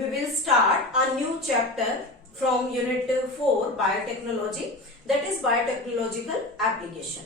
we will start a new chapter from Unit 4 Biotechnology, that is Biotechnological Application.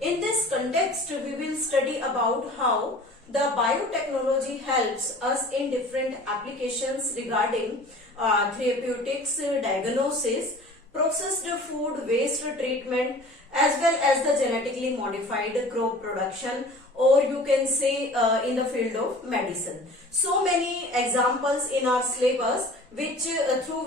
In this context, we will study about how the biotechnology helps us in different applications regarding therapeutics, diagnosis, processed food waste treatment, as well as the genetically modified crop production, or you can say in the field of medicine. So many examples in our syllabus which through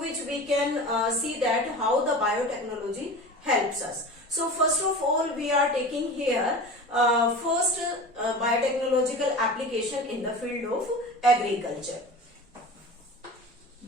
which we can see that how the biotechnology helps us. So first of all, we are taking here first biotechnological application in the field of agriculture.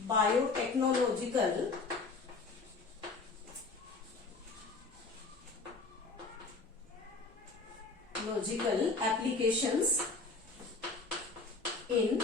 Biotechnological applications in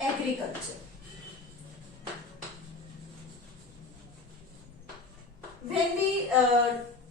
agriculture. When we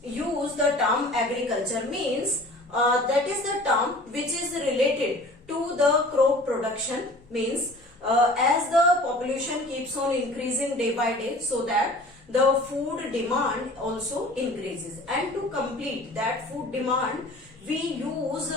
use the term agriculture, means that is the term which is related to the crop production, means as the population keeps on increasing day by day, so that the food demand also increases, and to complete that food demand we use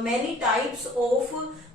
many types of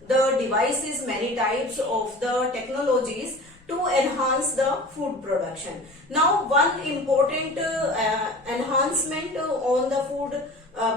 the devices, many types of the technologies to enhance the food production. Now one important enhancement on the food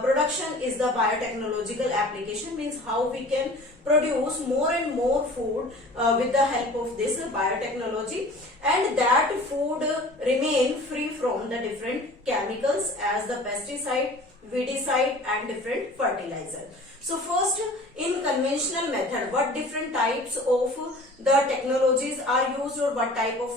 production is the biotechnological application, means how we can produce more and more food with the help of this biotechnology, and that food remain free from the different chemicals as the pesticide, weedicide and different fertilizer. So first, in conventional method, what different types of the technologies are used, or what type of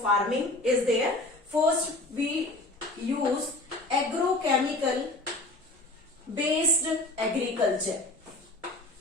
farming is there? First, we use agrochemical based agriculture.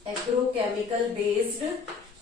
Agrochemical based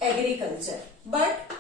agriculture. But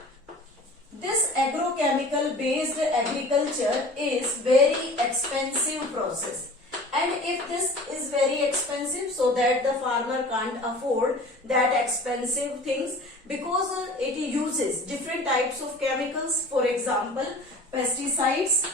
this agrochemical based agriculture is very expensive process. And if this is very expensive, so that the farmer can't afford that expensive things, because it uses different types of chemicals, for example, pesticides,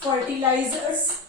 fertilizers,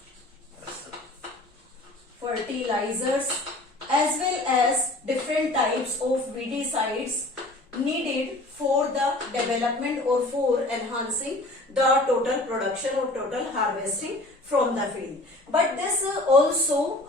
as well as different types of weedicides needed for the development or for enhancing the total production or total harvesting from the field. But this also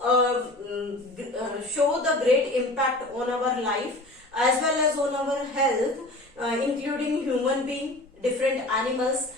show the great impact on our life as well as on our health, including human being, different animals,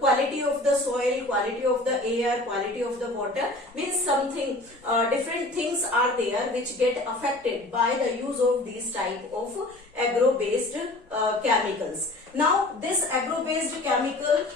quality of the soil, quality of the air, quality of the water, means something different things are there which get affected by the use of these type of agro based chemicals. Now this agro based chemical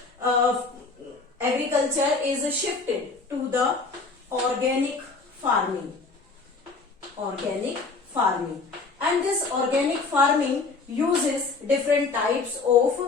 agriculture is shifted to the organic farming. And this organic farming uses different types of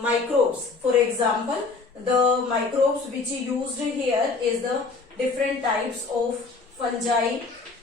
microbes. For example, the microbes which is used here is the different types of fungi,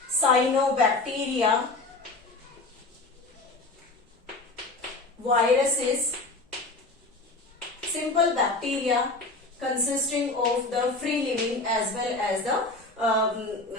cyanobacteria, viruses, simple bacteria consisting of the free living as well as the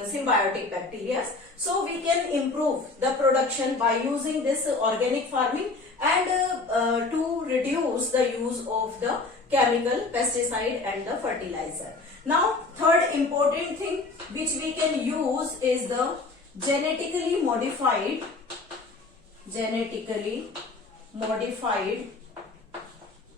symbiotic bacteria. So we can improve the production by using this organic farming, and to reduce the use of the chemical, pesticide and the fertilizer. Now third important thing which we can use is the genetically modified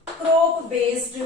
crop based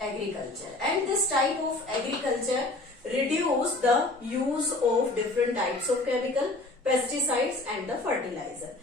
agriculture. And this type of agriculture reduce the use of different types of chemical, pesticides and the fertilizer.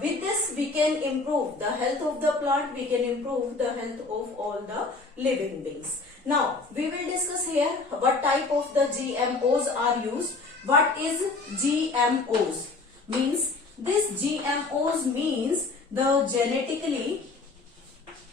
With this we can improve the health of the plant, we can improve the health of all the living beings. Now we will discuss here what type of the GMOs are used. What is GMOs? Means this GMOs means the genetically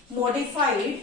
modified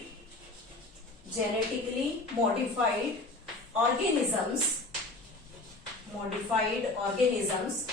organisms,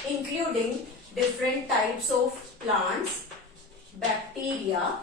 including different types of plants, bacteria,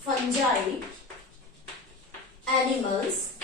fungi, animals,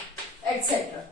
etc.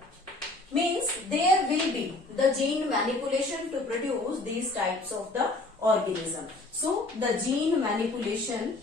Means there will be the gene manipulation to produce these types of the organism. So the gene manipulation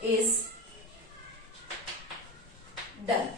is done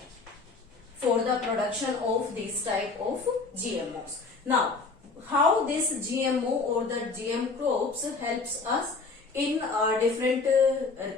for the production of these type of GMOs. Now, how this GMO or the GM crops helps us in different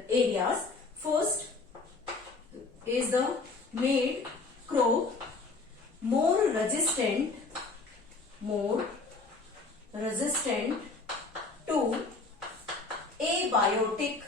areas. First is the made crop more resistant to abiotic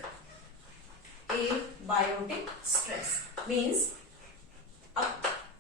stress. Means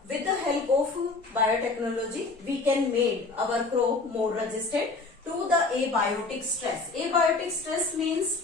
with the help of biotechnology, we can make our crop more resistant to the abiotic stress. Abiotic stress means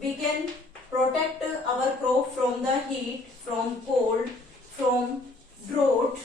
we can protect our crop from the heat, from cold, from drought,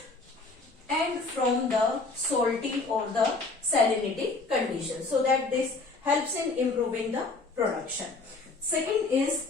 and from the salty or the salinity condition, so that this helps in improving the production. Second is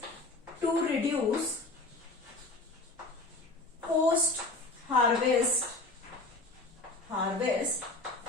to reduce post harvest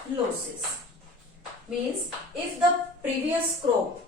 losses. Means if the previous crop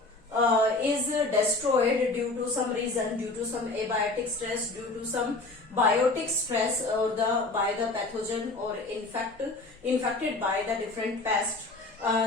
is destroyed due to some reason, due to some abiotic stress, due to some biotic stress, or by the pathogen, or infected by the different pest,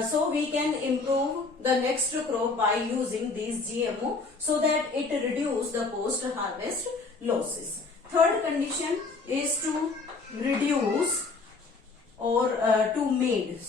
so we can improve the next crop by using these GMO, so that it reduce the post harvest losses. Third condition is to reduce or to made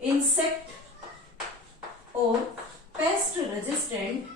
insect or pest resistant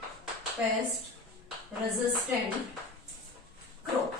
crop.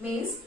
Means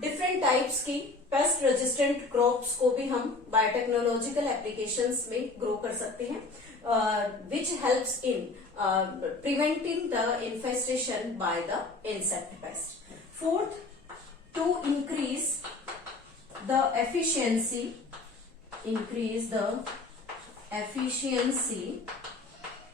different types की pest resistant crops को भी हम biotechnological applications में grow कर सकते हैं, which helps in preventing the infestation by the insect pest. Fourth, to increase the efficiency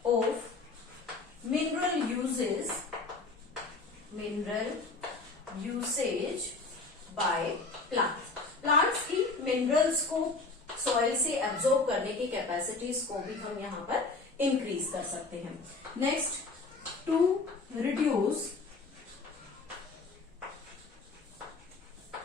of mineral usage by plants. Plants की minerals को सॉइल से एब्जॉर्ब करने की कैपेसिटीज को भी हम यहाँ पर इंक्रीज कर सकते हैं. Next, to reduce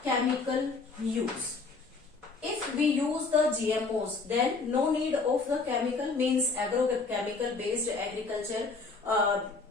chemical use. If we use the GMOs, then no need of the chemical, means agrochemical based agriculture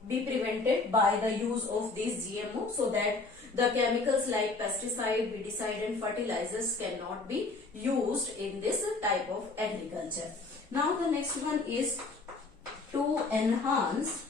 be prevented by the use of these GMO, so that the chemicals like pesticide, weedicide and fertilizers cannot be used in this type of agriculture. Now the next one is to enhance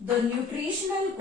the nutritional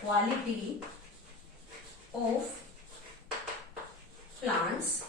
quality of plants.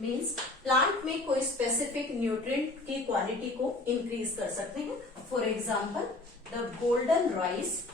Means plant में कोई specific nutrient की quality को increase कर सकते हैं. For example, the golden rice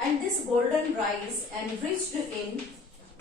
and this golden rice enriched in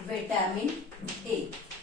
vitamin A,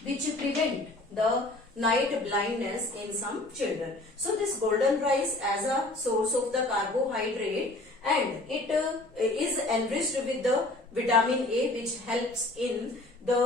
which prevent the night blindness in some children. So this golden rice as a source of the carbohydrate, and it is enriched with the vitamin A, which helps in the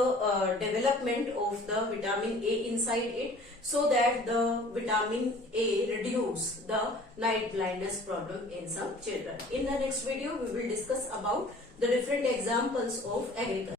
development of the vitamin A inside it, so that the vitamin A reduce the night blindness problem in some children. In the next video, we will discuss about the different examples of agriculture.